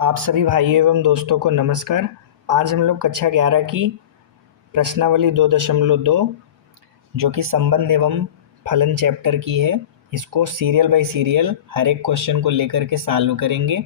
आप सभी भाइयों एवं दोस्तों को नमस्कार। आज हम लोग कक्षा 11 की प्रश्नावली 2.2 जो कि संबंध एवं फलन चैप्टर की है, इसको सीरियल बाय सीरियल हर एक क्वेश्चन को लेकर के सॉल्व करेंगे।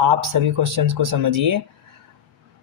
आप सभी क्वेश्चंस को समझिए।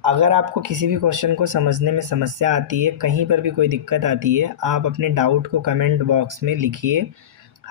अगर आपको किसी भी क्वेश्चन को समझने में समस्या आती है, कहीं पर भी कोई दिक्कत आती है, आप अपने डाउट को कमेंट बॉक्स में लिखिए।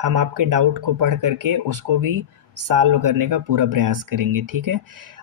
हम आपके डाउट को पढ़ करके उसको भी सॉल्व करने का पूरा प्रयास करेंगे, ठीक है।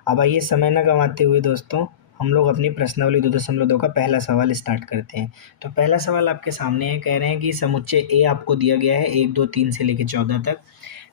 अब आइए समय न गंवाते हुए दोस्तों, हम लोग अपनी प्रश्नावली 2.2 का पहला सवाल स्टार्ट करते हैं। तो पहला सवाल आपके सामने है। कह रहे हैं कि समुच्चय ए आपको दिया गया है 1, 2, 3 से लेकर 14 तक।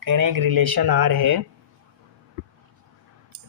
कह रहे हैं कि रिलेशन आर है,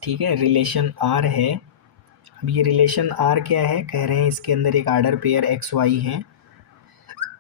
ठीक है, रिलेशन आर है। अब ये रिलेशन आर क्या है? कह रहे हैं इसके अंदर एक आर्डर पेयर एक्स वाई है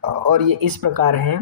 और ये इस प्रकार है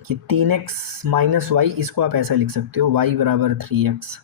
कि 3x माइनस वाई, इसको आप ऐसा लिख सकते हो y बराबर 3x,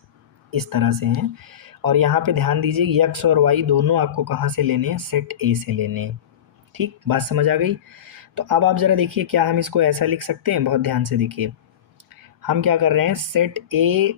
इस तरह से हैं। और यहाँ पे ध्यान दीजिए x और y दोनों आपको कहाँ से लेने हैं? सेट ए से लेने हैं। ठीक, बात समझ आ गई? तो अब आप ज़रा देखिए, क्या हम इसको ऐसा लिख सकते हैं? बहुत ध्यान से देखिए, हम क्या कर रहे हैं, सेट ए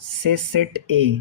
से सेट ए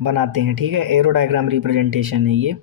बनाते हैं, ठीक है। एरो डायग्राम रिप्रेजेंटेशन है ये।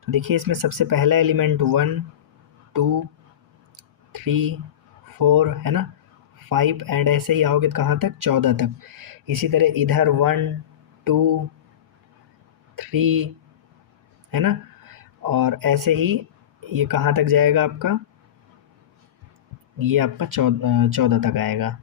तो देखिए इसमें सबसे पहला एलिमेंट 1, 2, 3, 4 है ना, 5 एंड ऐसे ही आओगे कहाँ तक? 14 तक। इसी तरह इधर 1, 2, 3 है ना, और ऐसे ही ये कहाँ तक जाएगा आपका? ये आपका 14 तक आएगा।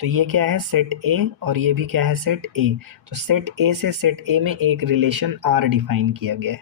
तो ये क्या है? सेट ए, और ये भी क्या है? सेट ए। तो सेट ए से सेट ए में एक रिलेशन आर डिफाइन किया गया है,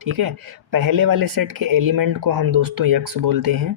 ठीक है। पहले वाले सेट के एलिमेंट को हम दोस्तों यक्स बोलते हैं।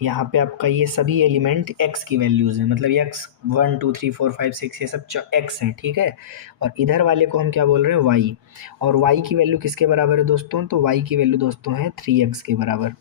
यहाँ पे आपका ये सभी एलिमेंट एक्स की वैल्यूज़ हैं, मतलब यक्स 1, 2, 3, 4, 5, 6 ये सब एक्स हैं, ठीक है। और इधर वाले को हम क्या बोल रहे हैं? वाई। और वाई की वैल्यू किसके बराबर है दोस्तों? तो वाई की वैल्यू दोस्तों है 3x के बराबर।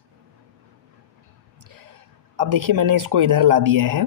अब देखिए मैंने इसको इधर ला दिया है,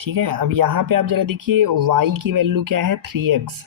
ठीक है। अब यहाँ पे आप ज़रा देखिए y की वैल्यू क्या है? 3x,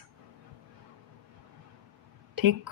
ठीक।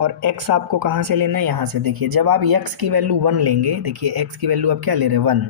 और x आपको कहाँ से लेना है? यहाँ से। देखिए जब आप x की वैल्यू 1 लेंगे, देखिए x की वैल्यू आप क्या ले रहे हैं? 1।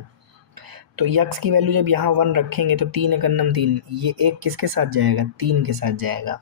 तो x की वैल्यू जब यहाँ 1 रखेंगे तो 3 एकन्नम 3, ये एक किसके साथ जाएगा? 3 के साथ जाएगा।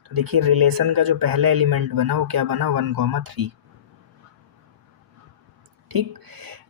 तो देखिए रिलेशन का जो पहला एलिमेंट बना वो क्या बना? 1, 3, ठीक।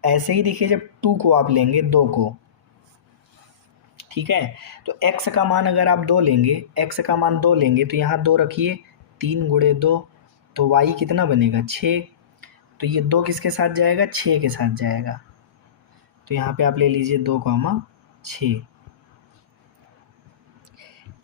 ऐसे ही देखिए जब 2 को आप लेंगे, 2 को, ठीक है, तो x का मान अगर आप 2 लेंगे, x का मान 2 लेंगे तो यहाँ 2 रखिए, 3 गुणे 2, तो y कितना बनेगा? 6। तो ये 2 किसके साथ जाएगा? 6 के साथ जाएगा। तो यहाँ पे आप ले लीजिए 2, 6।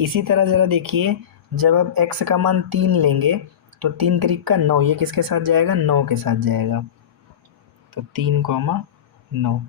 इसी तरह ज़रा देखिए, जब आप x का मान 3 लेंगे तो 3 त्रिक का 9, ये किसके साथ जाएगा? 9 के साथ जाएगा। तो 3, 9।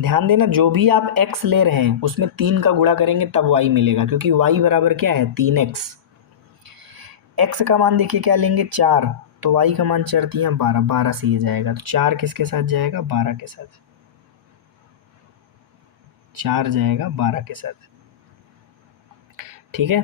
ध्यान देना, जो भी आप x ले रहे हैं उसमें 3 का गुणा करेंगे तब y मिलेगा, क्योंकि y बराबर क्या है? 3x। x का मान देखिए क्या लेंगे? 4, तो y का मान 4 3 12, 12 से ये जाएगा। तो 4 किसके साथ जाएगा? 12 के साथ। 4 जाएगा 12 के साथ, ठीक है।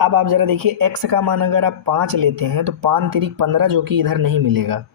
अब आप ज़रा देखिए x का मान अगर आप 5 लेते हैं तो 5 तिरिक 15, जो कि इधर नहीं मिलेगा,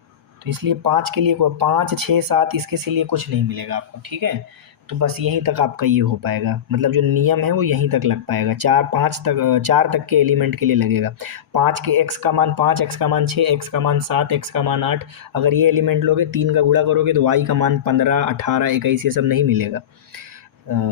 तो इसलिए 5 के लिए 5, 6, 7 इसके लिए कुछ नहीं मिलेगा आपको, ठीक है। तो बस यहीं तक आपका ये हो पाएगा, मतलब जो नियम है वो यहीं तक लग पाएगा। 4 तक के एलिमेंट के लिए लगेगा। 5 के x का मान 5, x का मान 6, x का मान 7, x का मान 8, अगर ये एलिमेंट लोगे 3 का गुणा करोगे तो y का मान 15, 18, 21 ये सब नहीं मिलेगा,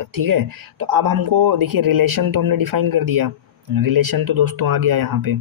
ठीक है। तो अब हमको देखिए रिलेशन तो हमने डिफाइन कर दिया, रिलेशन तो दोस्तों आ गया यहाँ पे,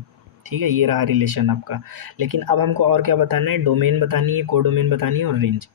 ठीक है, ये रहा रिलेशन आपका। लेकिन अब हमको और क्या बताना है? डोमेन बतानी है, कोडोमेन बतानी है और रेंज।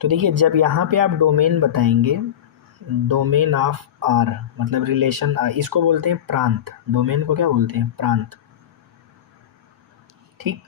तो देखिए जब यहाँ पे आप डोमेन बताएंगे, डोमेन ऑफ आर मतलब रिलेशन, इसको बोलते हैं प्रांत। डोमेन को क्या बोलते हैं? प्रांत, ठीक।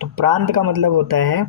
तो प्रांत का मतलब होता है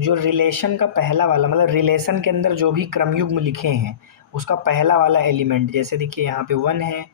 जो रिलेशन का पहला वाला, मतलब रिलेशन के अंदर जो भी क्रमयुग्म लिखे हैं उसका पहला वाला एलिमेंट, जैसे देखिए यहाँ पे 1 है,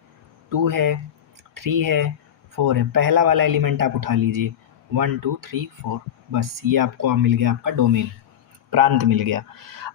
2 है, 3 है, 4 है, पहला वाला एलिमेंट आप उठा लीजिए, 1, 2, 3, 4, बस ये आपको मिल गया, आपका डोमेन, प्रांत मिल गया।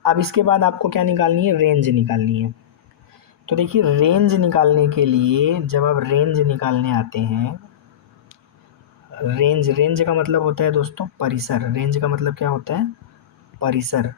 अब इसके बाद आपको क्या निकालनी है? रेंज निकालनी है। तो देखिए रेंज निकालने के लिए जब आप रेंज निकालने आते हैं, रेंज का मतलब होता है दोस्तों परिसर। रेंज का मतलब क्या होता है? परिसर।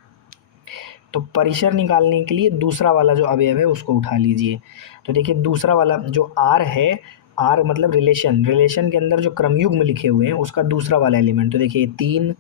तो परिसर निकालने के लिए दूसरा वाला जो अवयव है उसको उठा लीजिए। तो देखिए दूसरा वाला जो आर है, आर मतलब रिलेशन के अंदर जो क्रमयुग्म लिखे हुए हैं उसका दूसरा वाला एलिमेंट, तो देखिए 3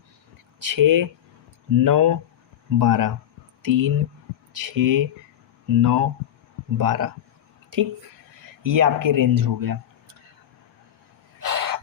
6 9 12, 3 6 9 12, ठीक, ये आपकी रेंज हो गया।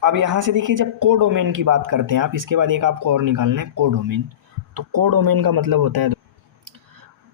अब यहाँ से देखिए जब कोडोमेन की बात करते हैं आप, इसके बाद एक आपको और निकालना है कोडोमेन। तो कोडोमेन का मतलब होता है,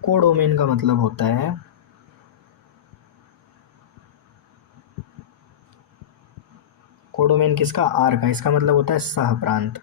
कोडोमेन का मतलब होता है कोडोमेन किसका, आर का, इसका मतलब होता है सह प्रांत,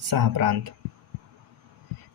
सह प्रांत,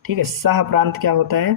ठीक है। सह प्रांत क्या होता है,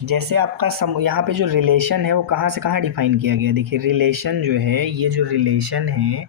जैसे आपका यहाँ पे जो रिलेशन है वो कहाँ से कहाँ डिफाइन किया गया है, देखिए रिलेशन जो है, ये जो रिलेशन है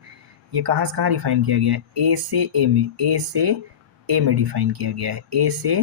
ये कहाँ से कहाँ डिफाइन किया गया है, ए से ए में, ए से ए में डिफाइन किया गया है, ए से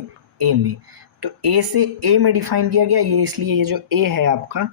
ए में। तो ए से ए में डिफाइन किया गया ये, इसलिए ये जो ए है आपका,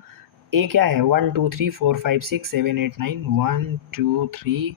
ए क्या है 1 2 3 4 5 6 7 8 9, 1 2 3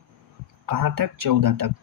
कहाँ तक 14 तक,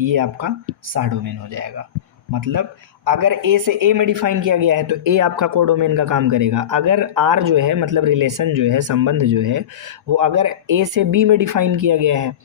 ये आपका साडोमेन हो जाएगा। मतलब अगर ए से ए में डिफाइन किया गया है तो ए आपका कोडोमेन का काम करेगा। अगर आर जो है मतलब रिलेशन जो है, संबंध जो है, वो अगर ए से बी में डिफाइन किया गया है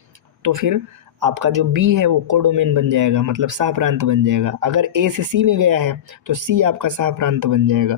तो फिर आपका जो बी है वो कोडोमेन बन जाएगा, मतलब सह प्रांत बन जाएगा। अगर ए से सी में गया है तो सी आपका सह प्रांत बन जाएगा,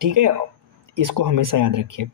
ठीक है, इसको हमेशा याद रखिए।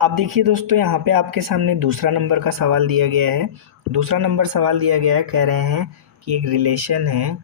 अब देखिए दोस्तों यहाँ पे आपके सामने दूसरा नंबर का सवाल दिया गया है। दूसरा नंबर सवाल दिया गया है, कह रहे हैं कि एक रिलेशन है,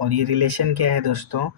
और ये रिलेशन क्या है दोस्तों,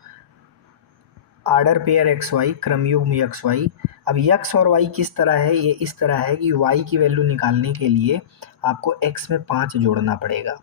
आर्डर पेयर एक्स वाई, क्रमयुग्म एक्स वाई। अब एक्स और वाई किस तरह है, ये इस तरह है कि वाई की वैल्यू निकालने के लिए आपको एक्स में 5 जोड़ना पड़ेगा।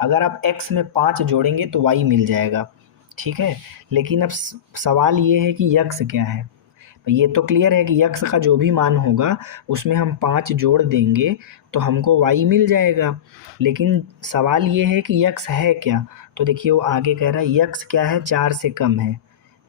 अगर आप एक्स में 5 जोड़ेंगे तो वाई मिल जाएगा, ठीक है। लेकिन अब सवाल ये है कि यक्स क्या है। ये तो क्लियर है कि यक्स का जो भी मान होगा उसमें हम 5 जोड़ देंगे तो हमको वाई मिल जाएगा। लेकिन सवाल ये है कि यक्स है क्या, तो देखिए वो आगे कह रहा है यक्स क्या है, 4 से कम है।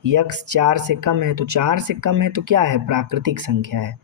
यक्स 4 से कम है, तो 4 से कम है तो क्या है, प्राकृतिक संख्या है,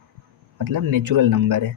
मतलब नेचुरल नंबर है।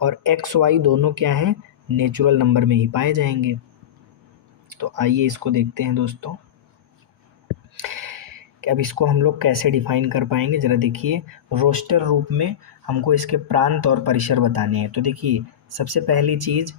और एक्स वाई दोनों क्या है, नेचुरल नंबर में ही पाए जाएंगे। तो आइए इसको देखते हैं दोस्तों कि अब इसको हम लोग कैसे डिफाइन कर पाएंगे। ज़रा देखिए, रोस्टर रूप में हमको इसके प्रांत और परिसर बताने हैं। तो देखिए सबसे पहली चीज़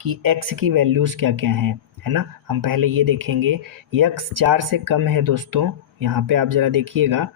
कि x की वैल्यूज़ क्या क्या हैं, है ना। हम पहले ये देखेंगे, x 4 से कम है दोस्तों, यहाँ पे आप ज़रा देखिएगा,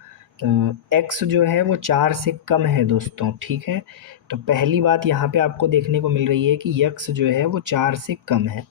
x जो है वो 4 से कम है दोस्तों, ठीक है। तो पहली बात यहाँ पे आपको देखने को मिल रही है कि x जो है वो 4 से कम है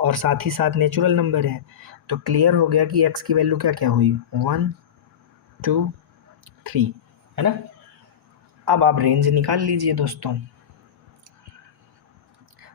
और साथ ही साथ नेचुरल नंबर है। तो क्लियर हो गया कि x की वैल्यू क्या क्या हुई, 1 2 3, है ना। अब आप रेंज निकाल लीजिए दोस्तों।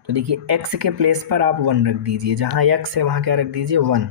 तो देखिए x के प्लेस पर आप 1 रख दीजिए, जहाँ x है वहाँ क्या रख दीजिए 1,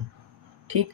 ठीक।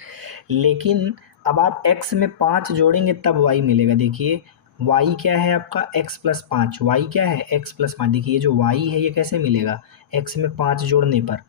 लेकिन अब आप x में 5 जोड़ेंगे तब y मिलेगा। देखिए y क्या है आपका x प्लस 5, y क्या है x प्लस 5। देखिए ये जो y है ये कैसे मिलेगा, x में 5 जोड़ने पर।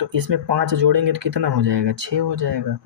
तो इसमें 5 जोड़ेंगे तो कितना हो जाएगा, 6 हो जाएगा।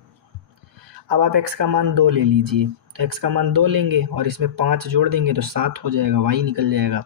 अब आप x का मान 2 ले लीजिए, तो x का मान 2 लेंगे और इसमें 5 जोड़ देंगे तो 7 हो जाएगा, y निकल जाएगा।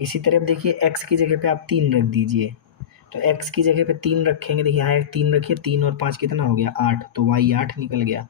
इसी तरह देखिए x की जगह पे आप 3 रख दीजिए, तो x की जगह पे 3 रखेंगे, देखिए यहाँ 3 रखिए, 3 और 5 कितना हो गया 8, तो y 8 निकल गया।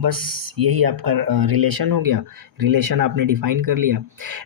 बस यही आपका रिलेशन हो गया, रिलेशन आपने डिफाइन कर लिया।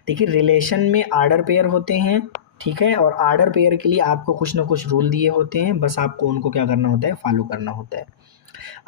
देखिए रिलेशन में आर्डर पेयर होते हैं, ठीक है, और आर्डर पेयर के लिए आपको कुछ ना कुछ रूल दिए होते हैं, बस आपको उनको क्या करना होता है, फॉलो करना होता है।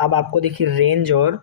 अब आपको देखिए रेंज और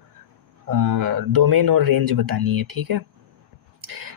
डोमेन और रेंज बतानी है, ठीक है।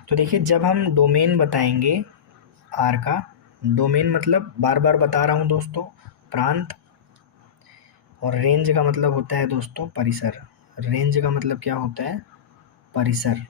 तो देखिए जब हम डोमेन बताएंगे आर का, डोमेन मतलब बार बार बता रहा हूँ दोस्तों, प्रांत, और रेंज का मतलब होता है दोस्तों परिसर। रेंज का मतलब क्या होता है, परिसर।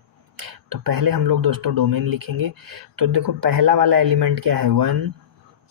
तो पहले हम लोग दोस्तों डोमेन लिखेंगे। तो देखो पहला वाला एलिमेंट क्या है, 1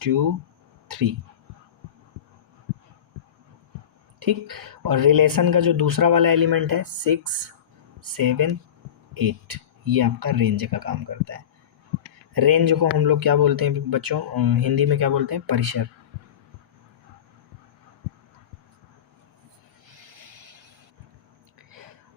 2 3, ठीक। और रिलेशन का जो दूसरा वाला एलिमेंट है 6 7 8, ये आपका रेंज का काम करता है। रेंज को हम लोग क्या बोलते हैं बच्चों, हिंदी में क्या बोलते हैं, परिसर।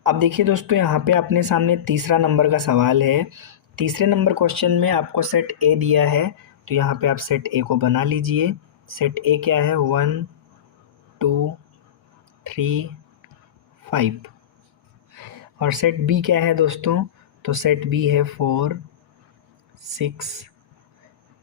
अब देखिए दोस्तों यहाँ पे अपने सामने तीसरा नंबर का सवाल है। तीसरे नंबर क्वेश्चन में आपको सेट ए दिया है, तो यहाँ पे आप सेट ए को बना लीजिए। सेट ए क्या है 1 2 3 5 और सेट बी क्या है दोस्तों, तो सेट बी है 4 6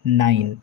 9।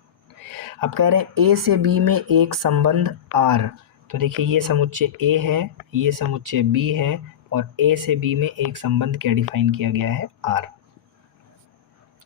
अब कह रहे हैं ए से बी में एक संबंध आर, तो देखिए ये समुच्चय ए है, ये समुच्चय बी है और ए से बी में एक संबंध क्या डिफाइन किया गया है आर।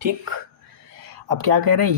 ठीक, अब क्या कह रहे हैं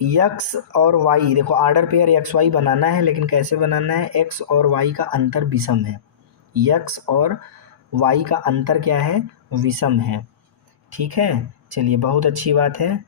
यक्स और वाई, देखो आर्डर पेयर एक्स वाई बनाना है, लेकिन कैसे बनाना है, एक्स और वाई का अंतर विषम है, यक्स और वाई का अंतर क्या है, विषम है। ठीक है, चलिए बहुत अच्छी बात है।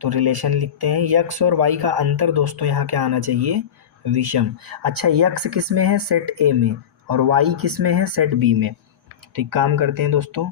तो रिलेशन लिखते हैं, यक्स और वाई का अंतर दोस्तों यहाँ क्या आना चाहिए, विषम। अच्छा, यक्स किस में है, सेट ए में, और वाई किस में है, सेट बी में। तो एक काम करते हैं दोस्तों,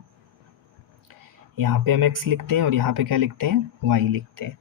यहाँ पे हम एक्स लिखते हैं और यहाँ पे क्या लिखते हैं, वाई लिखते हैं।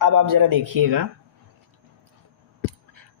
अब आप ज़रा देखिएगा,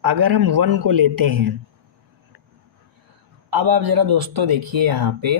अगर हम 1 को लेते हैं, अब आप ज़रा दोस्तों देखिए यहाँ पे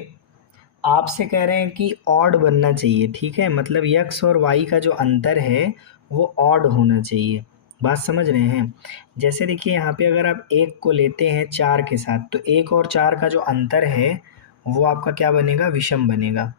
आपसे कह रहे हैं कि ऑड बनना चाहिए। ठीक है, मतलब यक्स और वाई का जो अंतर है वो ऑड होना चाहिए, बात समझ रहे हैं। जैसे देखिए यहाँ पे अगर आप 1 को लेते हैं 4 के साथ, तो 1 और 4 का जो अंतर है वो आपका क्या बनेगा, विषम बनेगा,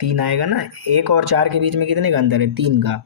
3 आएगा ना। 1 और 4 के बीच में कितने का अंतर है, 3 का,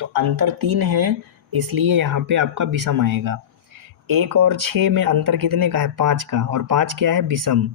तो अंतर 3 है, इसलिए यहाँ पे आपका विषम आएगा। 1 और 6 में अंतर कितने का है, 5 का, और 5 क्या है, विषम।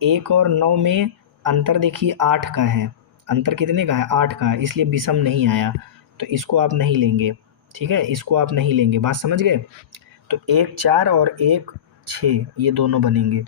1 और 9 में अंतर देखिए 8 का है, अंतर कितने का है, 8 का, इसलिए विषम नहीं आया, तो इसको आप नहीं लेंगे। ठीक है, इसको आप नहीं लेंगे, बात समझ गए। तो 1 4 और 1 6 ये दोनों बनेंगे।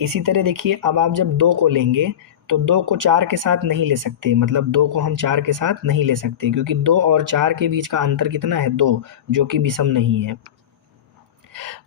इसी तरह देखिए, अब आप जब 2 को लेंगे तो 2 को 4 के साथ नहीं ले सकते, मतलब 2 को हम 4 के साथ नहीं ले सकते, क्योंकि 2 और 4 के बीच का अंतर कितना है, 2, जो कि विषम नहीं है।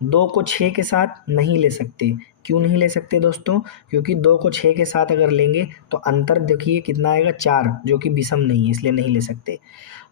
2 को 6 के साथ नहीं ले सकते, क्यों नहीं ले सकते दोस्तों, क्योंकि 2 को 6 के साथ अगर लेंगे तो अंतर देखिए कितना आएगा, 4, जो कि विषम नहीं है, इसलिए नहीं ले सकते।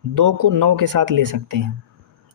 2 को 9 के साथ ले सकते हैं,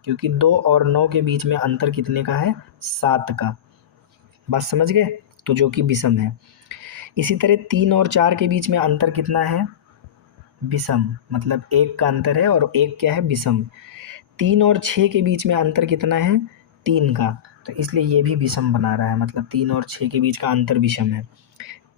क्योंकि 2 और 9 के बीच में अंतर कितने का है, 7 का, बात समझ गए, तो जो कि विषम है। इसी तरह 3 और 4 के बीच में अंतर कितना है, विषम, मतलब 1 का अंतर है और 1 क्या है, विषम। 3 और 6 के बीच में अंतर कितना है, 3 का, तो इसलिए ये भी विषम बना रहा है, मतलब 3 और 6 के बीच का अंतर विषम है।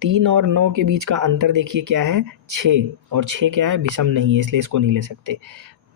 3 और 9 के बीच का अंतर देखिए क्या है, 6, और 6 क्या है, विषम नहीं है, इसलिए इसको नहीं ले सकते।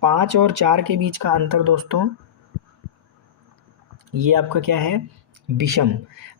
5 और 4 के बीच का अंतर दोस्तों ये आपका क्या है, विषम।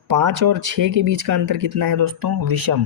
5 और 6 के बीच का अंतर कितना है दोस्तों, विषम।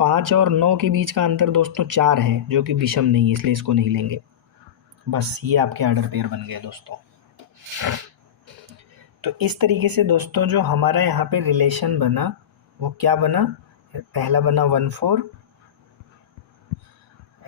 5 और 9 के बीच का अंतर दोस्तों 4 है, जो कि विषम नहीं है, इसलिए इसको नहीं लेंगे। बस ये आपके आर्डर पेयर बन गए दोस्तों। तो इस तरीके से दोस्तों जो हमारा यहाँ पे रिलेशन बना वो क्या बना, पहला बना 1 4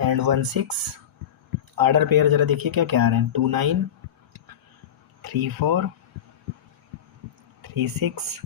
एंड 1 6। आर्डर पेयर जरा देखिए क्या क्या आ रहे हैं, 2 9 3 4 3 6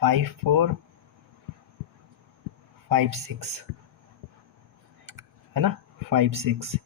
5 4 5 6, है ना, 5 6,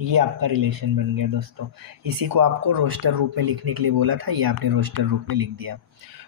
ये आपका रिलेशन बन गया दोस्तों। इसी को आपको रोस्टर रूप में लिखने के लिए बोला था, ये आपने रोस्टर रूप में लिख दिया।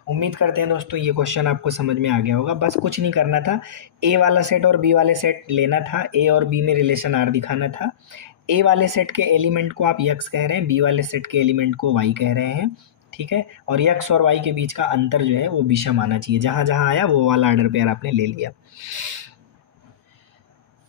उम्मीद करते हैं दोस्तों ये क्वेश्चन आपको समझ में आ गया होगा। बस कुछ नहीं करना था, ए वाला सेट और बी वाले सेट लेना था, ए और बी में रिलेशन आर दिखाना था। ए वाले सेट के एलिमेंट को आप यक्स कह रहे हैं, बी वाले सेट के एलिमेंट को वाई कह रहे हैं। ठीक है, और यक्स और वाई के बीच का अंतर जो है वो विषम आना चाहिए, जहाँ जहाँ आया वो वाला आर्डर पेयर आपने ले लिया।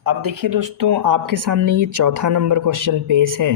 अब देखिए दोस्तों, आपके सामने ये चौथा नंबर क्वेश्चन पेश है।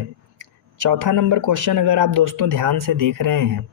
चौथा नंबर क्वेश्चन अगर आप दोस्तों ध्यान से देख रहे हैं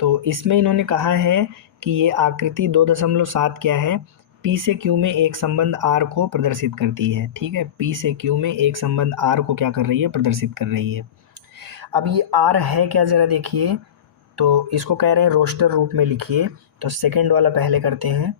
तो इसमें इन्होंने कहा है कि ये आकृति 2.7 क्या है, पी से क्यू में एक संबंध आर को प्रदर्शित करती है। ठीक है, पी से क्यू में एक संबंध आर को क्या कर रही है, प्रदर्शित कर रही है। अब ये आर है क्या, ज़रा देखिए, तो इसको कह रहे हैं रोस्टर रूप में लिखिए। तो सेकंड वाला पहले करते हैं,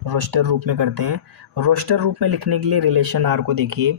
रोस्टर रूप में करते हैं। रोस्टर रूप में लिखने के लिए रिलेशन आर को देखिए,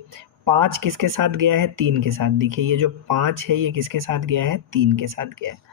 5 किसके साथ गया है, 3 के साथ। देखिए ये जो 5 है ये किसके साथ गया है, 3 के साथ गया है,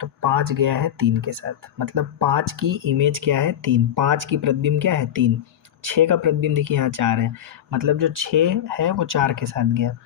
तो 5 गया है 3 के साथ, मतलब 5 की इमेज क्या है, 3, 5 की प्रतिबिंब क्या है, 3। 6 का प्रतिबिंब देखिए यहाँ 4 है, मतलब जो 6 है वो 4 के साथ गया,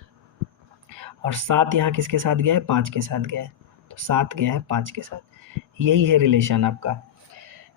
और 7 यहाँ किसके साथ गया है, 5 के साथ गया है, तो 7 गया है 5 के साथ। यही है रिलेशन आपका।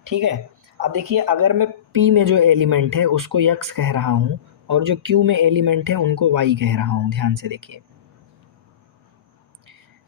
ठीक है, अब देखिए अगर मैं P में जो एलिमेंट है उसको यक्स कह रहा हूँ, और जो क्यू में एलिमेंट है उनको वाई कह रहा हूँ। ध्यान से देखिए,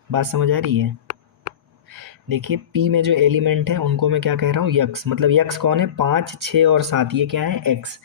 बात समझ आ रही है? देखिए पी में जो एलिमेंट है उनको मैं क्या कह रहा हूँ, यक्स। मतलब यक्स कौन है, 5 6 और 7, ये क्या है, एक्स।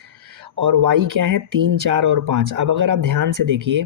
और वाई क्या है, 3 4 और 5। अब अगर आप ध्यान से देखिए,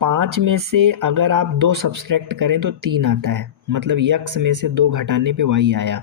5 में से अगर आप 2 सब्सट्रैक्ट करें तो 3 आता है, मतलब यक्स में से 2 घटाने पे वाई आया।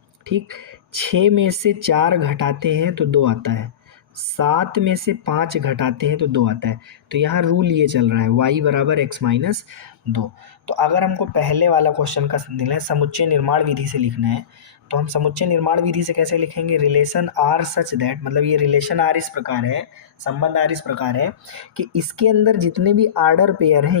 ठीक। 6 में से 4 घटाते हैं तो 2 आता है। 7 में से 5 घटाते हैं तो 2 आता है। तो यहाँ रूल ये चल रहा है, y बराबर x माइनस 2। तो अगर हमको पहले वाला क्वेश्चन का देना है, समुच्चय निर्माण विधि से लिखना है, तो हम समुच्चय निर्माण विधि से कैसे लिखेंगे, रिलेशन आर सच दैट, मतलब ये रिलेशन आर इस प्रकार है, संबंध आर इस प्रकार है कि इसके अंदर जितने भी आर्डर पेयर हैं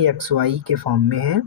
एक्स वाई के फॉर्म में हैं,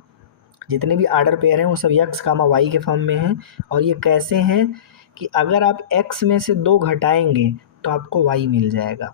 जितने भी आर्डर पेयर हैं वो सब यक्स कामा वाई के फॉर्म में हैं। और ये कैसे हैं कि अगर आप x में से 2 घटाएंगे तो आपको y मिल जाएगा।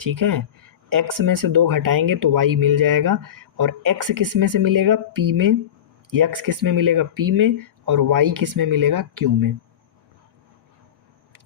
ठीक है, x में से 2 घटाएंगे तो y मिल जाएगा। और x किस में से मिलेगा, p में। x किस में मिलेगा, p में। और y किस में मिलेगा, q में।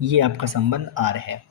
ये आपका संबंध आर है।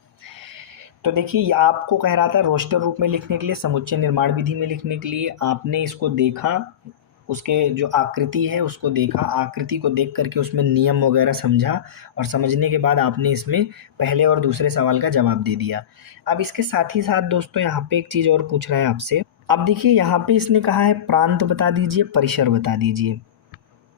तो देखिए ये आपको कह रहा था रोस्टर रूप में लिखने के लिए, समुच्चय निर्माण विधि में लिखने के लिए। आपने इसको देखा, उसके जो आकृति है उसको देखा, आकृति को देख करके उसमें नियम वगैरह समझा, और समझने के बाद आपने इसमें पहले और दूसरे सवाल का जवाब दे दिया। अब इसके साथ ही साथ दोस्तों यहाँ पे एक चीज़ और पूछ रहा है आपसे। अब देखिए यहाँ पे इसने कहा है प्रांत बता दीजिए, परिसर बता दीजिए,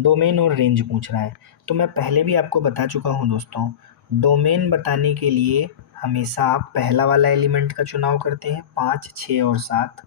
डोमेन और रेंज पूछ रहा है। तो मैं पहले भी आपको बता चुका हूँ दोस्तों, डोमेन बताने के लिए हमेशा आप पहला वाला एलिमेंट का चुनाव करते हैं, 5 6 और 7।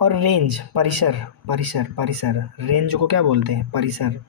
और रेंज, परिसर, परिसर परिसर, रेंज को क्या बोलते हैं, परिसर।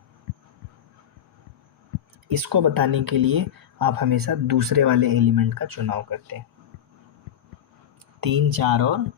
इसको बताने के लिए आप हमेशा दूसरे वाले एलिमेंट का चुनाव करते हैं, 3 4 और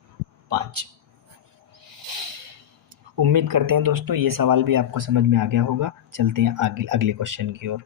5। उम्मीद करते हैं दोस्तों ये सवाल भी आपको समझ में आ गया होगा। चलते हैं आगे अगले क्वेश्चन की ओर।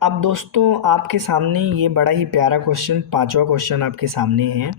अब दोस्तों आपके सामने ये बड़ा ही प्यारा क्वेश्चन, पांचवा क्वेश्चन आपके सामने है।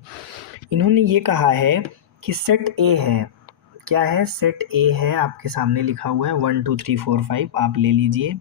इन्होंने ये कहा है कि सेट ए है, क्या है, सेट ए है, आपके सामने लिखा हुआ है 1 2 3 4 5, आप ले लीजिए।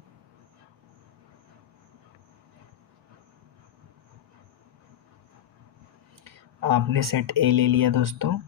आपने सेट ए ले लिया दोस्तों।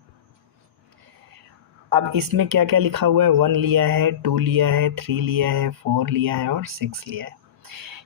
अब इसमें क्या क्या लिखा हुआ है, 1 लिया है, 2 लिया है, 3 लिया है, 4 लिया है और 6 लिया है।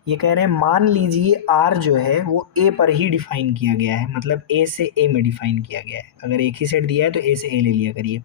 ये कह रहे हैं मान लीजिए आर जो है वो ए पर ही डिफाइन किया गया है, मतलब ए से ए में डिफाइन किया गया है। अगर एक ही सेट दिया है तो ए से ए ले लिया करिए।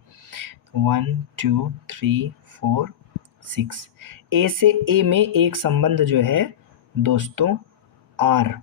1 2 3 4 6, ए से ए में एक संबंध जो है दोस्तों आर,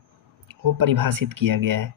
वो परिभाषित किया गया है।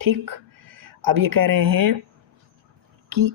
ठीक। अब ये कह रहे हैं कि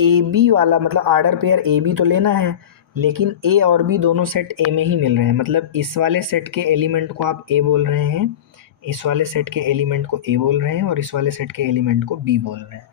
ए बी वाला, मतलब आर्डर पेयर ए बी तो लेना है, लेकिन ए और बी दोनों सेट ए में ही मिल रहे हैं। मतलब इस वाले सेट के एलिमेंट को आप ए बोल रहे हैं, इस वाले सेट के एलिमेंट को ए बोल रहे हैं, और इस वाले सेट के एलिमेंट को बी बोल रहे हैं।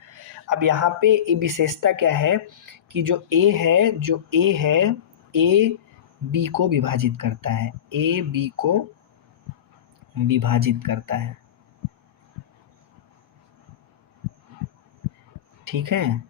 अब यहाँ पे ए विशेषता क्या है कि जो ए है, जो ए है, ए बी को विभाजित करता है, ए बी को विभाजित करता है। ठीक है,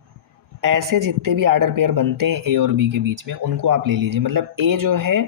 ऐसे जितने भी आर्डर पेयर बनते हैं ए और बी के बीच में उनको आप ले लीजिए। मतलब ए जो है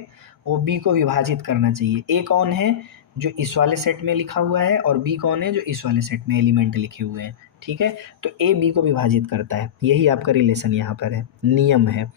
वो बी को विभाजित करना चाहिए। ए कौन है, जो इस वाले सेट में लिखा हुआ है, और बी कौन है, जो इस वाले सेट में एलिमेंट लिखे हुए हैं। ठीक है, तो ए बी को विभाजित करता है, यही आपका रिलेशन यहाँ पर है, नियम है।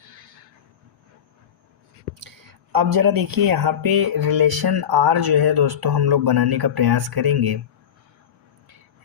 अब जरा देखिए यहाँ पे रिलेशन आर जो है दोस्तों हम लोग बनाने का प्रयास करेंगे।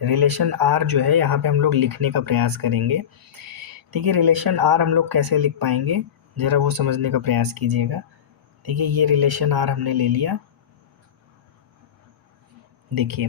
रिलेशन आर जो है यहाँ पे हम लोग लिखने का प्रयास करेंगे। देखिए रिलेशन आर हम लोग कैसे लिख पाएंगे, ज़रा वो समझने का प्रयास कीजिएगा। देखिए ये रिलेशन आर हमने ले लिया। देखिए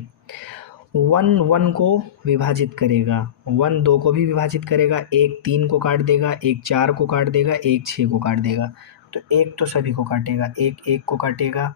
1 1 को विभाजित करेगा, 1 2 को भी विभाजित करेगा, 1 3 को काट देगा, 1 4 को काट देगा, 1 6 को काट देगा। तो 1 तो सभी को काटेगा, 1 1 को काटेगा,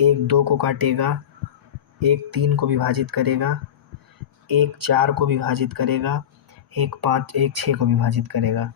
1 2 को काटेगा, 1 3 को विभाजित करेगा, 1 4 को विभाजित करेगा, 1 5 1 6 को विभाजित करेगा।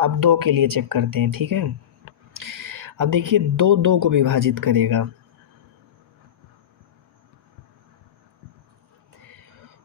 अब 2 के लिए चेक करते हैं। ठीक है, अब देखिए 2 2 को विभाजित करेगा,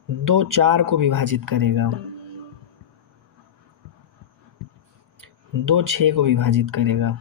2 4 को विभाजित करेगा, 2 6 को विभाजित करेगा,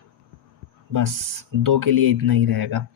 बस 2 के लिए इतना ही रहेगा।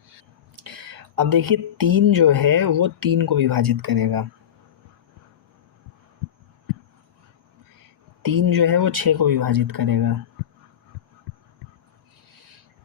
अब देखिए 3 जो है वो 3 को विभाजित करेगा, 3 जो है वो 6 को विभाजित करेगा।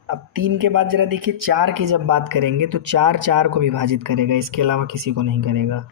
अब 3 के बाद ज़रा देखिए 4 की जब बात करेंगे तो 4 4 को विभाजित करेगा, इसके अलावा किसी को नहीं करेगा।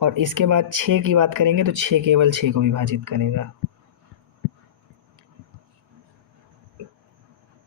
और इसके बाद 6 की बात करेंगे तो 6 केवल 6 को विभाजित करेगा।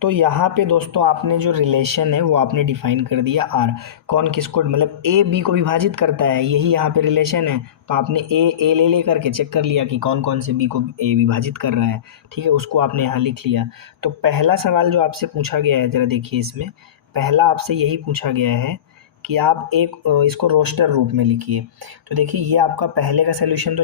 तो यहाँ पे दोस्तों आपने जो रिलेशन है वो आपने डिफाइन कर दिया आर, कौन किसको मतलब ए बी को विभाजित करता है, यही यहाँ पे रिलेशन है। तो आपने ए ले करके चेक कर लिया कि कौन कौन से बी को ए विभाजित कर रहा है, ठीक है, उसको आपने यहाँ लिख लिया। तो पहला सवाल जो आपसे पूछा गया है, ज़रा देखिए इसमें पहला आपसे यही पूछा गया है कि आप एक इसको रोस्टर रूप में लिखिए। तो देखिए ये आपका पहले का सोल्यूशन तो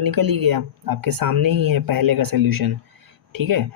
निकल ही गया, आपके सामने ही है पहले का सोल्यूशन, ठीक है।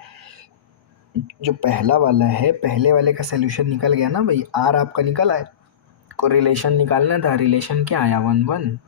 जो पहला वाला है, पहले वाले का सोल्यूशन निकल गया ना भाई, आर आपका निकल आया। को रिलेशन निकालना था, रिलेशन क्या आया 1 1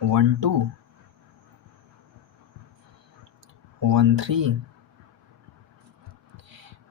1 2 1 3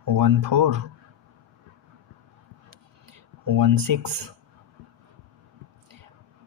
1 4 1 6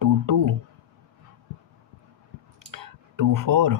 2 2 2 4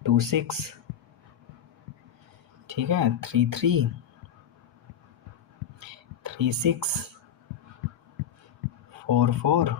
2 6, ठीक है, 3 3 3 6 4 4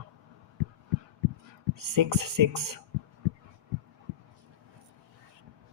6 6।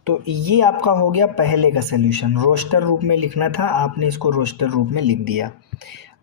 तो ये आपका हो गया पहले का सोल्यूशन, रोस्टर रूप में लिखना था, आपने इसको रोस्टर रूप में लिख दिया।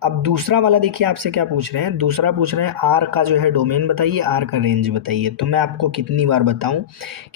अब दूसरा वाला देखिए आपसे क्या पूछ रहे हैं, दूसरा पूछ रहे हैं आर का जो है डोमेन बताइए, आर का रेंज बताइए। तो मैं आपको कितनी बार बताऊं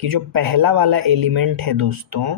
कि जो पहला वाला एलिमेंट है दोस्तों,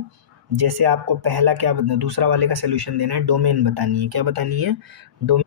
जैसे आपको पहला क्या दूसरा वाले का सोल्यूशन देना है, डोमेन बतानी है, क्या बतानी है, डोमेन।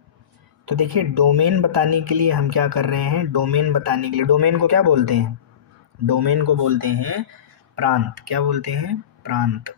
तो देखिए डोमेन बताने के लिए हम क्या कर रहे हैं, डोमेन बताने के लिए, डोमेन को क्या बोलते हैं, डोमेन को बोलते हैं प्रांत, क्या बोलते हैं, प्रांत,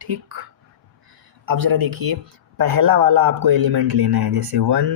ठीक। अब ज़रा देखिए पहला वाला आपको एलिमेंट लेना है, जैसे 1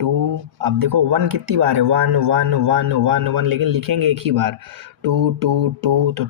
2, अब देखो 1 कितनी बार है, 1 1 1 1 1, लेकिन लिखेंगे एक ही बार, 2 2 2 तो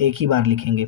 एक ही बार लिखेंगे,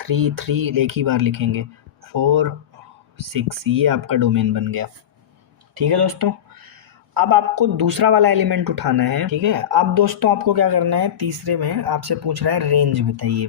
3 3 एक ही बार लिखेंगे, 4 6, ये आपका डोमेन बन गया, ठीक है दोस्तों। अब आपको दूसरा वाला एलिमेंट उठाना है, ठीक है। अब दोस्तों आपको क्या करना है, तीसरे में आपसे पूछ रहा है रेंज बताइए।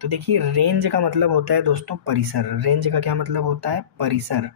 तो देखिए रेंज का मतलब होता है दोस्तों परिसर, रेंज का क्या मतलब होता है, परिसर।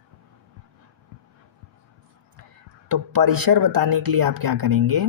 तो परिसर बताने के लिए आप क्या करेंगे,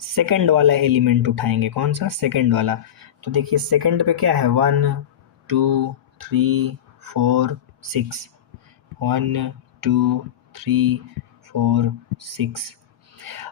सेकंड वाला एलिमेंट उठाएंगे, कौन सा, सेकंड वाला। तो देखिए सेकंड पे क्या है, 1 2 3 4 6, 1 2 3 4 6।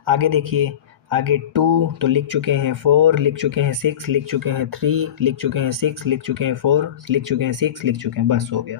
आगे देखिए, आगे 2 तो लिख चुके हैं, 4 लिख चुके हैं, 6 लिख चुके हैं, 3 लिख चुके हैं, 6 लिख चुके हैं, 4 लिख चुके हैं, 6 लिख चुके हैं, बस हो गया,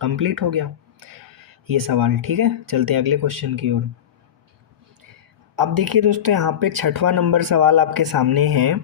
कंप्लीट हो गया ये सवाल, ठीक है। चलते हैं अगले क्वेश्चन की ओर। अब देखिए दोस्तों यहाँ पे छठवां नंबर सवाल आपके सामने है,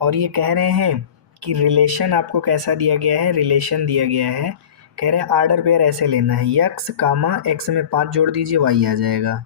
और ये कह रहे हैं कि रिलेशन आपको कैसा दिया गया है, रिलेशन दिया गया है, कह रहे हैं आर्डर पेयर ऐसे लेना है, यक्स कामा एक्स में 5 जोड़ दीजिए वाई आ जाएगा,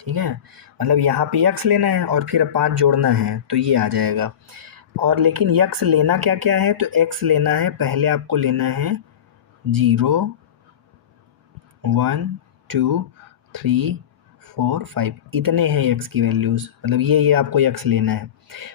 ठीक है। मतलब यहाँ पे यक्स लेना है और फिर 5 जोड़ना है तो ये आ जाएगा। और लेकिन यक्स लेना क्या क्या है, तो एक्स लेना है, पहले आपको लेना है 0 1 2 3 4 5, इतने हैं एक्स की वैल्यूज़, मतलब ये आपको एक्स लेना है।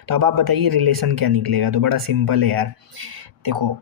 तो अब आप बताइए रिलेशन क्या निकलेगा, तो बड़ा सिंपल है यार, देखो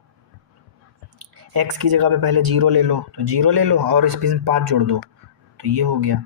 एक्स की जगह पे पहले 0 ले लो, तो 0 ले लो और इसमें 5 जोड़ दो, तो ये हो गया।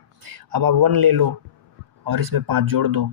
अब आप 1 ले लो और इसमें 5 जोड़ दो,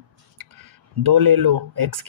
2 ले लो, एक्स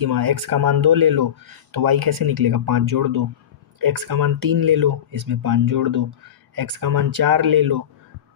का मान 2 ले लो, तो वाई कैसे निकलेगा, 5 जोड़ दो, एक्स का मान 3 ले लो, इसमें 5 जोड़ दो, एक्स का मान 4 ले लो,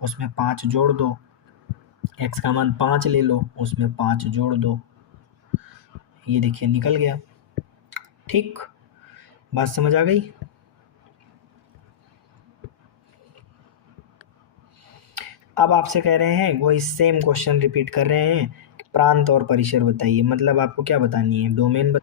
उसमें 5 जोड़ दो, एक्स का मान 5 ले लो, उसमें 5 जोड़ दो, ये देखिए निकल गया, ठीक, बात समझ आ गई। अब आपसे कह रहे हैं वही सेम क्वेश्चन रिपीट कर रहे हैं, प्रांत और परिसर बताइए, मतलब आपको क्या बतानी है, डोमेन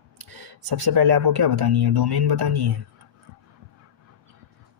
सबसे पहले आपको क्या बतानी है, डोमेन बतानी है,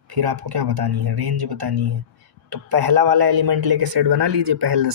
फिर आपको क्या बतानी है, रेंज बतानी है, तो पहला वाला एलिमेंट लेके सेट बना लीजिए। पहले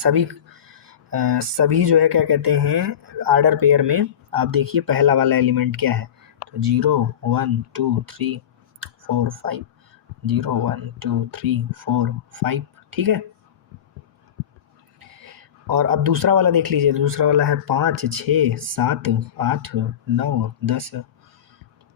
सभी जो है क्या कहते हैं आर्डर पेयर में, आप देखिए पहला वाला एलिमेंट क्या है, तो 0 1 2 3 4 5, 0 1 2 3 4 5, ठीक है। और अब दूसरा वाला देख लीजिए, दूसरा वाला है 5 6 7 8 9 10,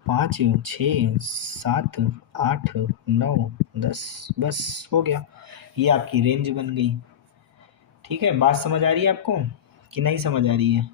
5 6 7 8 9 10, बस हो गया, ये आपकी रेंज बन गई। ठीक है, बात समझ आ रही है आपको कि नहीं समझ आ रही है?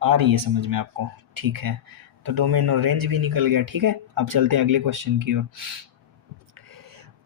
आ रही है समझ में आपको, ठीक है। तो डोमेन और रेंज भी निकल गया, ठीक है। अब चलते हैं अगले क्वेश्चन की ओर।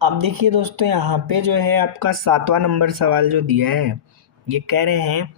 अब देखिए दोस्तों, यहाँ पे जो है आपका 7वां नंबर सवाल जो दिया है, ये कह रहे हैं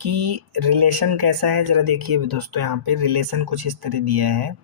कि रिलेशन कैसा है, ज़रा देखिए दोस्तों। यहाँ पे रिलेशन कुछ इस तरह दिया है,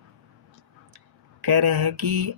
कह रहे हैं कि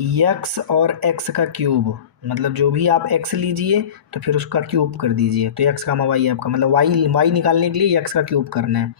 यक्स और एक्स का क्यूब, मतलब जो भी आप एक्स लीजिए तो फिर उसका क्यूब कर दीजिए, तो एक्स का वाई आपका मतलब वाई निकालने के लिए यक्स का क्यूब करना है,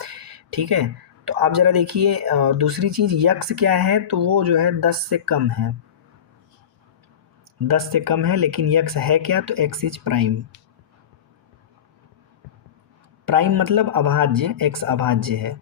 ठीक है। तो आप ज़रा देखिए, दूसरी चीज़ यक्स क्या है, तो वो जो है 10 से कम है, 10 से कम है, लेकिन यक्स है क्या, तो एक्स इज प्राइम। प्राइम मतलब अभाज्य, एक्स अभाज्य है,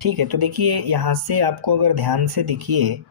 ठीक है। तो देखिए यहाँ से आपको अगर ध्यान से देखिए,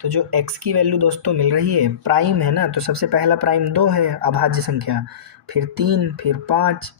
तो जो x की वैल्यू दोस्तों मिल रही है प्राइम है ना, तो सबसे पहला प्राइम 2 है अभाज्य संख्या, फिर 3, फिर 5,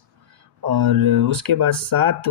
और उसके बाद 7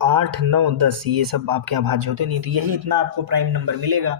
8 9 10, ये सब आपके अभाज्य होते नहीं, तो यही इतना आपको प्राइम नंबर मिलेगा।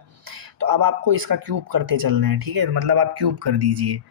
तो अब आपको इसका क्यूब करते चलना है, ठीक है, मतलब आप क्यूब कर दीजिए।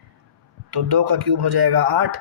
तो 2 का क्यूब हो जाएगा 8,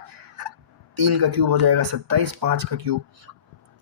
3 का क्यूब हो जाएगा 27, 5 का क्यूब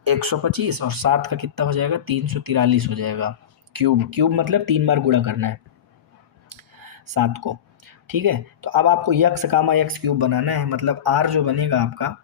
125, और 7 का कितना हो जाएगा 343 हो जाएगा। क्यूब क्यूब मतलब 3 बार गुणा करना है 7 को, ठीक है। तो अब आपको यक्स कामा यक्स क्यूब बनाना है, मतलब आर जो बनेगा आपका,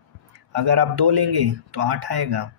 अगर आप 2 लेंगे तो 8 आएगा,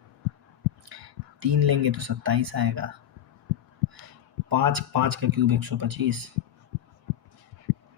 3 लेंगे तो 27 आएगा, 5 का क्यूब 125,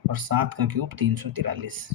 और 7 का क्यूब 343,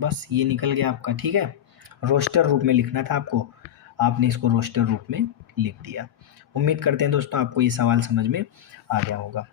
बस ये निकल गया आपका, ठीक है। रोस्टर रूप में लिखना था आपको, आपने इसको रोस्टर रूप में लिख दिया। उम्मीद करते हैं दोस्तों आपको ये सवाल समझ में आ गया होगा।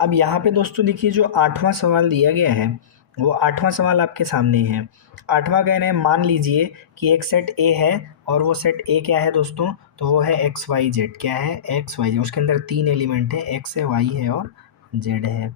अब यहाँ पे दोस्तों देखिए, जो 8वां सवाल दिया गया है, वो 8वां सवाल आपके सामने है। 8वां कह रहे हैं, मान लीजिए कि एक सेट ए है, और वो सेट ए क्या है दोस्तों, तो वो है एक्स वाई जेड, क्या है एक्स वाई जेड, उसके अंदर 3 एलिमेंट है, एक्स है, वाई है और जेड है।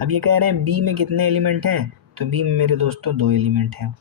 अब ये कह रहे हैं बी में कितने एलिमेंट हैं, तो बी में मेरे दोस्तों 2 एलिमेंट हैं।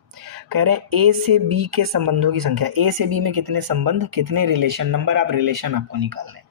कह रहे हैं ए से बी के संबंधों की संख्या, ए से बी में कितने संबंध, कितने रिलेशन, नंबर आप रिलेशन आपको निकालना है।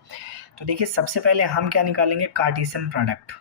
तो देखिए सबसे पहले हम क्या निकालेंगे, कार्टेशियन प्रोडक्ट।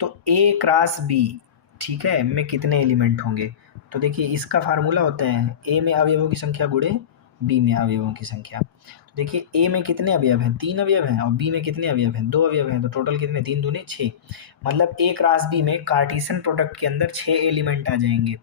तो ए क्रॉस बी, ठीक है, में कितने एलिमेंट होंगे, तो देखिए इसका फार्मूला होता है ए में अवयवों की संख्या गुणे बी में अवयवों की संख्या। तो देखिए ए में कितने अवयव हैं, 3 अवयव हैं, और बी में कितने अवयव हैं, 2 अवयव हैं, तो टोटल कितने, 3 दूनी 6, मतलब ए क्रॉस बी में कार्टेशियन प्रोडक्ट के अंदर 6 एलिमेंट आ जाएंगे,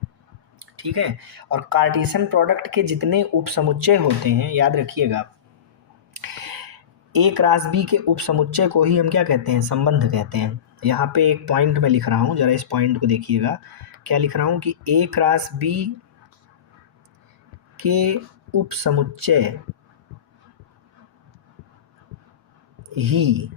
ठीक है। और कार्टेशियन प्रोडक्ट के जितने उपसमुच्चय होते हैं, याद रखिएगा, ए क्रॉस बी के उपसमुच्चय को ही हम क्या कहते हैं, संबंध कहते हैं। यहाँ पे एक पॉइंट मैं लिख रहा हूँ, जरा इस पॉइंट को देखिएगा, क्या लिख रहा हूँ कि ए क्रॉस बी के उपसमुच्चय ही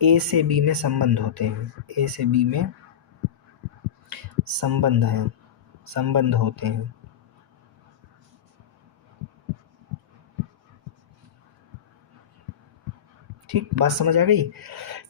ए से बी में संबंध होते हैं, ए से बी में संबंध होते हैं। ठीक, बात समझ आ गई।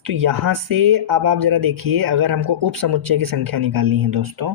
तो यहाँ से अब आप ज़रा देखिए, अगर हमको उप समुच्चय की संख्या निकालनी है दोस्तों,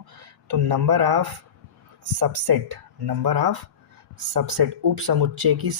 तो नंबर ऑफ सबसेट उप समुच्चय की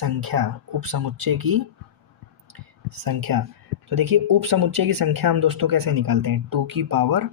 संख्या। तो देखिए उप समुच्चय की संख्या हम दोस्तों कैसे निकालते हैं, 2 की पावर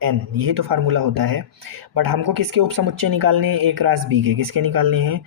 n, यही तो फार्मूला होता है। बट हमको किसके उप समुच्चय निकालने हैं, ए क्रॉस बी के, किसके निकालने हैं,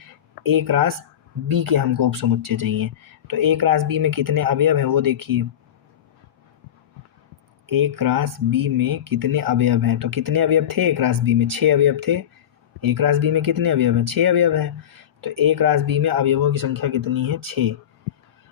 ए क्रॉस बी के हमको उप समुच्चय चाहिए। तो ए क्रॉस बी में कितने अवयव हैं वो देखिए, ए क्रॉस बी में कितने अवयव हैं, तो कितने अवयव थे ए क्रॉस बी में, 6 अवयव थे। ए क्रॉस बी में कितने अवयव हैं, 6 अवयव हैं। तो ए क्रॉस बी में अवयवों की संख्या कितनी है, 6।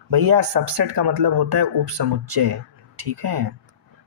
भैया सबसेट का मतलब होता है उप समुच्चय, ठीक है,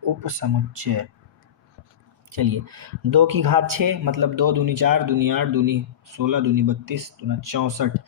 उप समुच्चय। चलिए 2 की घात 6, मतलब 2 दूनी 4, दूनी 8, दूनी 16, दूनी 32, दूना 64,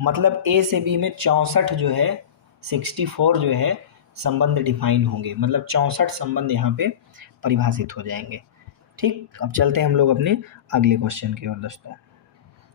मतलब ए से बी में 64 जो है 64 जो है संबंध डिफाइन होंगे, मतलब 64 संबंध यहाँ पे परिभाषित हो जाएंगे। ठीक, अब चलते हैं हम लोग अपने अगले क्वेश्चन की ओर दोस्तों।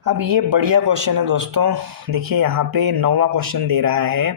अब ये बढ़िया क्वेश्चन है दोस्तों। देखिए यहाँ पे 9वां क्वेश्चन दे रहा है,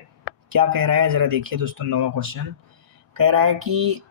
क्या कह रहा है ज़रा देखिए दोस्तों। 9वां क्वेश्चन कह रहा है कि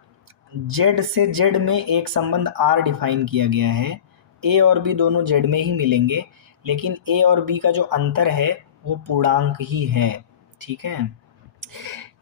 जेड से जेड में एक संबंध आर डिफाइन किया गया है, ए और बी दोनों जेड में ही मिलेंगे, लेकिन ए और बी का जो अंतर है वो पूर्णांक ही है। ठीक है,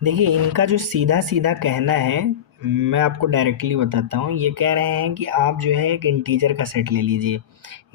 देखिए इनका जो सीधा सीधा कहना है, मैं आपको डायरेक्टली बताता हूँ। ये कह रहे हैं कि आप जो है एक इंटीजर का सेट ले लीजिए।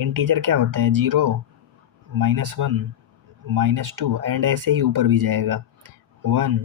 इंटीजर क्या होता है, 0, -1, -2 एंड ऐसे ही ऊपर भी जाएगा, 1,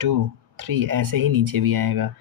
2, 3 ऐसे ही नीचे भी आएगा।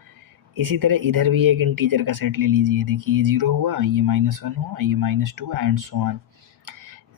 इसी तरह इधर भी एक इंटीजर का सेट ले लीजिए। देखिए ये 0 हुआ, ये -1 हुआ, ये -2 and so on,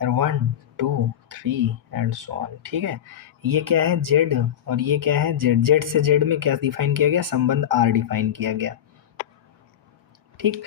1, 2, 3 and so on. ठीक है, ये क्या है जेड और ये क्या है जेड। जेड से जेड में क्या डिफाइन किया गया, संबंध आर डिफाइन किया गया। ठीक,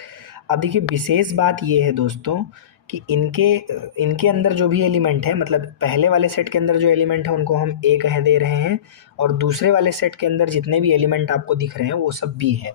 अब देखिए विशेष बात ये है दोस्तों कि इनके अंदर जो भी एलिमेंट है, मतलब पहले वाले सेट के अंदर जो एलिमेंट है उनको हम ए कह दे रहे हैं, और दूसरे वाले सेट के अंदर जितने भी एलिमेंट आपको दिख रहे हैं वो सब बी है।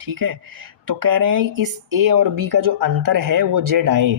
ठीक है, तो कह रहे हैं इस ए और बी का जो अंतर है वो जेड आए,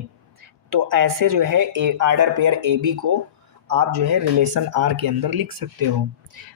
तो ऐसे जो है आर्डर पेयर ए बी को आप जो है रिलेशन आर के अंदर लिख सकते हो।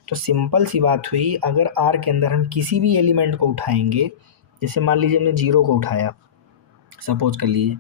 तो सिंपल सी बात हुई, अगर आर के अंदर हम किसी भी एलिमेंट को उठाएंगे, जैसे मान लीजिए हमने 0 को उठाया, सपोज कर लीजिए।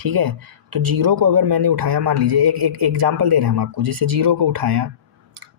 ठीक है, तो 0 को अगर मैंने उठाया, मान लीजिए एक एग्जांपल दे रहे हैं हम आपको, जैसे 0 को उठाया,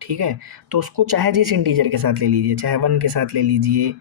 ठीक है, तो उसको चाहे जिस इंटीजर के साथ ले लीजिए, चाहे 1 के साथ ले लीजिए,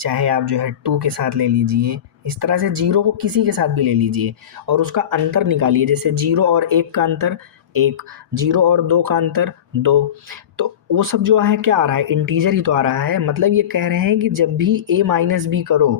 चाहे आप जो है 2 के साथ ले लीजिए, इस तरह से 0 को किसी के साथ भी ले लीजिए और उसका अंतर निकालिए। जैसे 0 और 1 का अंतर 1, 0 और 2 का अंतर 2, तो वो सब जो है क्या आ रहा है, इंटीजर ही तो आ रहा है। मतलब ये कह रहे हैं कि जब भी a माइनस बी करो,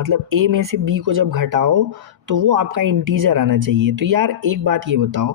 मतलब a में से b को जब घटाओ तो वो आपका इंटीजर आना चाहिए। तो यार एक बात ये बताओ,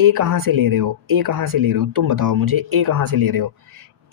a कहाँ से ले रहे हो, a कहाँ से ले रहे हो, तुम बताओ मुझे, a कहाँ से ले रहे हो।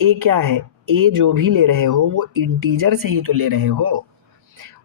a क्या है, a जो भी ले रहे हो वो इंटीजर से ही तो ले रहे हो,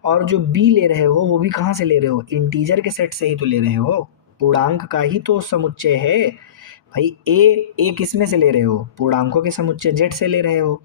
और जो b ले रहे हो वो भी कहाँ से ले रहे हो, इंटीजर के सेट से ही तो ले रहे हो, पूर्णांक का ही तो समुच्चय है भाई। ए किस में से ले रहे हो, पूर्णांकों के समुच्चय जेड से ले रहे हो।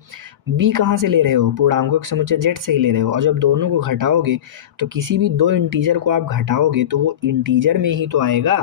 बी कहाँ से ले रहे हो, पूर्णांकों के समुच्चय जेड से ही ले रहे हो। और जब दोनों को घटाओगे तो किसी भी दो इंटीजर को आप घटाओगे तो वो इंटीजर में ही तो आएगा।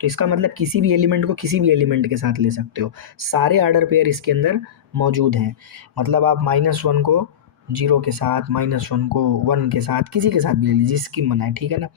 तो इसका मतलब किसी भी एलिमेंट को किसी भी एलिमेंट के साथ ले सकते हो, सारे आर्डर पेयर इसके अंदर मौजूद हैं। मतलब आप -1 को 0 के साथ, -1 को 1 के साथ, किसी के साथ भी ले लीजिए, जिसकी मन है, ठीक है ना।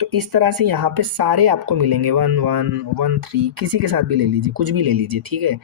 तो इस तरह से यहाँ पे सारे आपको मिलेंगे, 1, 1, 1, 3, किसी के साथ भी ले लीजिए, कुछ भी ले लीजिए, ठीक है।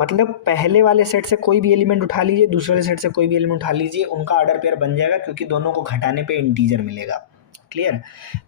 मतलब पहले वाले सेट से कोई भी एलिमेंट उठा लीजिए, दूसरे वाले सेट से कोई भी एलिमेंट उठा लीजिए, उनका आर्डर पेयर बन जाएगा, क्योंकि दोनों को घटाने पे इंटीजर मिलेगा। क्लियर।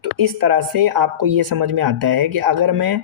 तो इस तरह से आपको ये समझ में आता है कि अगर मैं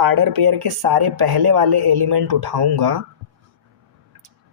आर्डर पेयर के सारे पहले वाले एलिमेंट उठाऊंगा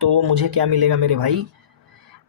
तो मुझे क्या मिलेगा मेरे भाई,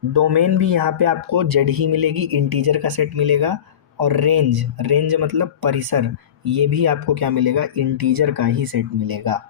डोमेन भी यहाँ पे आपको जेड ही मिलेगी, इंटीजर का सेट मिलेगा, और रेंज मतलब परिसर, ये भी आपको क्या मिलेगा, इंटीजर का ही सेट मिलेगा।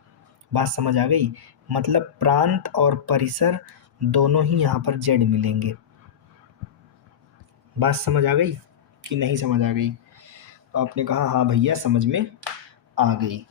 बात समझ आ गई, मतलब प्रांत और परिसर दोनों ही यहाँ पर जेड मिलेंगे। बात समझ आ गई कि नहीं समझ आ गई? तो आपने कहा हाँ भैया समझ में आ गई।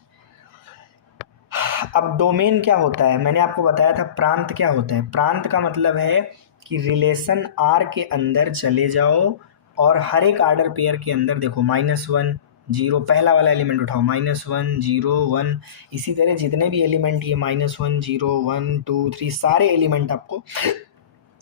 अब डोमेन क्या होता है, मैंने आपको बताया था। प्रांत क्या होता है, प्रांत का मतलब है कि रिलेशन आर के अंदर चले जाओ और हर एक आर्डर पेयर के अंदर देखो, -1, 0, पहला वाला एलिमेंट उठाओ, -1, 0, 1, इसी तरह जितने भी एलिमेंट ये -1, 0, 1, 2, 3 सारे एलिमेंट आपको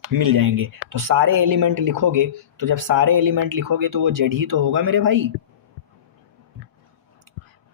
मिल जाएंगे। तो सारे एलिमेंट लिखोगे, तो जब सारे एलिमेंट लिखोगे तो वो जेड ही तो होगा मेरे भाई,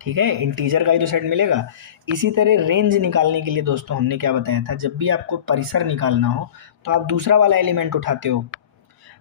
ठीक है, इंटीजर का ही तो सेट मिलेगा। इसी तरह रेंज निकालने के लिए दोस्तों हमने क्या बताया था, जब भी आपको परिसर निकालना हो तो आप दूसरा वाला एलिमेंट उठाते हो।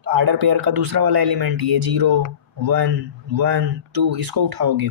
तो आर्डर पेयर का दूसरा वाला एलिमेंट ये 0, 1, 1, 2 इसको उठाओगे,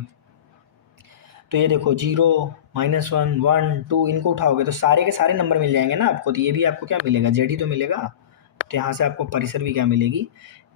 तो ये देखो 0, -1, 1, 2 इनको उठाओगे तो सारे के सारे नंबर मिल जाएंगे ना आपको। तो ये भी आपको क्या मिलेगा, जेड ही तो मिलेगा। तो यहाँ से आपको परिसर भी क्या मिलेगी,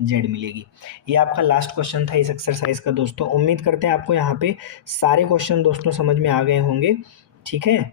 जेड मिलेगी। ये आपका लास्ट क्वेश्चन था इस एक्सरसाइज का दोस्तों। उम्मीद करते हैं आपको यहाँ पे सारे क्वेश्चन दोस्तों समझ में आ गए होंगे, ठीक है।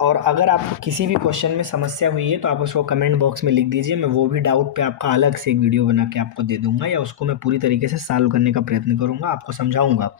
और अगर आपको किसी भी क्वेश्चन में समस्या हुई है तो आप उसको कमेंट बॉक्स में लिख दीजिए, मैं वो भी डाउट पे आपका अलग से एक वीडियो बना के आपको दे दूंगा, या उसको मैं पूरी तरीके से सॉल्व करने का प्रयत्न करूंगा, आपको समझाऊंगा।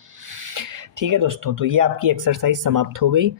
ठीक है दोस्तों, तो ये आपकी एक्सरसाइज समाप्त हो गई।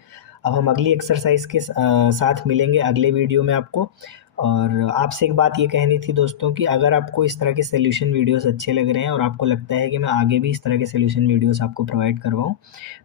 अब हम अगली एक्सरसाइज के साथ मिलेंगे अगले वीडियो में आपको। और आपसे एक बात ये कहनी थी दोस्तों कि अगर आपको इस तरह के सॉल्यूशन वीडियोस अच्छे लग रहे हैं और आपको लगता है कि मैं आगे भी इस तरह के सॉल्यूशन वीडियोस आपको प्रोवाइड करवाऊँ,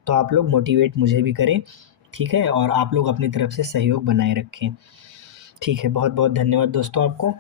तो आप लोग मोटिवेट मुझे भी करें, ठीक है? और आप लोग अपनी तरफ से सहयोग बनाए रखें। ठीक है, बहुत बहुत धन्यवाद दोस्तों आपको।